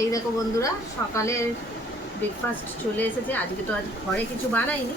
এই দেখো বন্ধুরা, সকালের ব্রেকফাস্ট চলে এসেছে। আজকে তো ঘরে কিছু বানাইনি,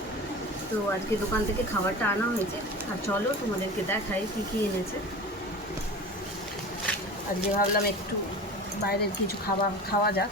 তো আজকে দোকান থেকে খাবারটা আনা হয়েছে। আর চলো তোমাদেরকে দেখাই কী কী এনেছে। আজকে ভাবলাম একটু বাইরের কিছু খাওয়া যাক,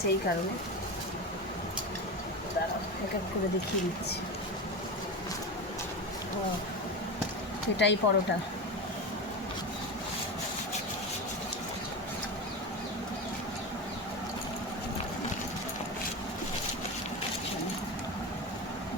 সেই কারণে দাঁড়াও এক এক করে দেখিয়ে দিচ্ছি। এটাই পরোটা,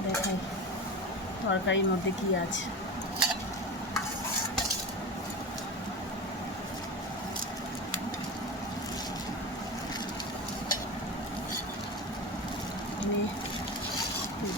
দেখাই তরকারির মধ্যে কি আছে।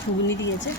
ঘুগনি দিয়েছে,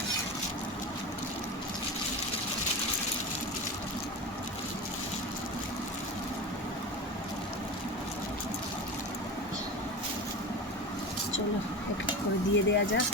চলো একটু করে দিয়ে দেওয়া যাক।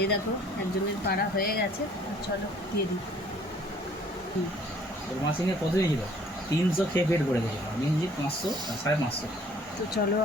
এই দেখো একজনের পাড়া হয়ে গেছে, চলো দিয়ে দিই। মাসিংয়ে কত নিয়েছিল? 300 খেয়ে পেট ভরে গেছিল। আমি নিয়েছি 500 আর 550। তো চলো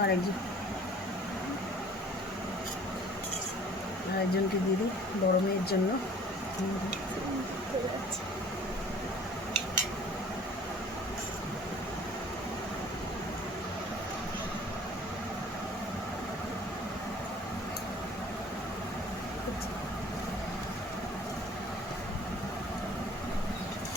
আরেকজনকে দিয়ে দিই, বড় মেয়ের জন্য।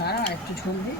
দাঁড়া একটু ঝোল দিই।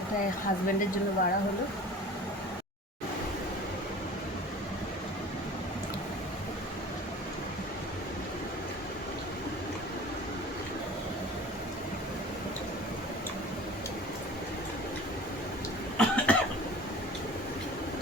এটা হাজব্যান্ডের জন্য বাড়া হলো।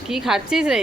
কি খাচ্ছিস রে?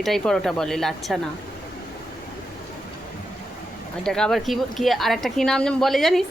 এটাই পরোটা বলে, লাচ্ছা না। এটাকে আবার কি আর একটা কি নাম বলে জানিস?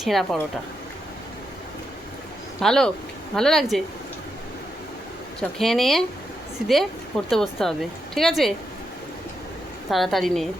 ছেঁড়া পরোটা। ভালো লাগছে। খেয়ে নিয়ে সিধে পড়তে বসতে হবে, ঠিক আছে? তাড়াতাড়ি নিয়ে।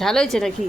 ঝাল হয়েছে নাকি?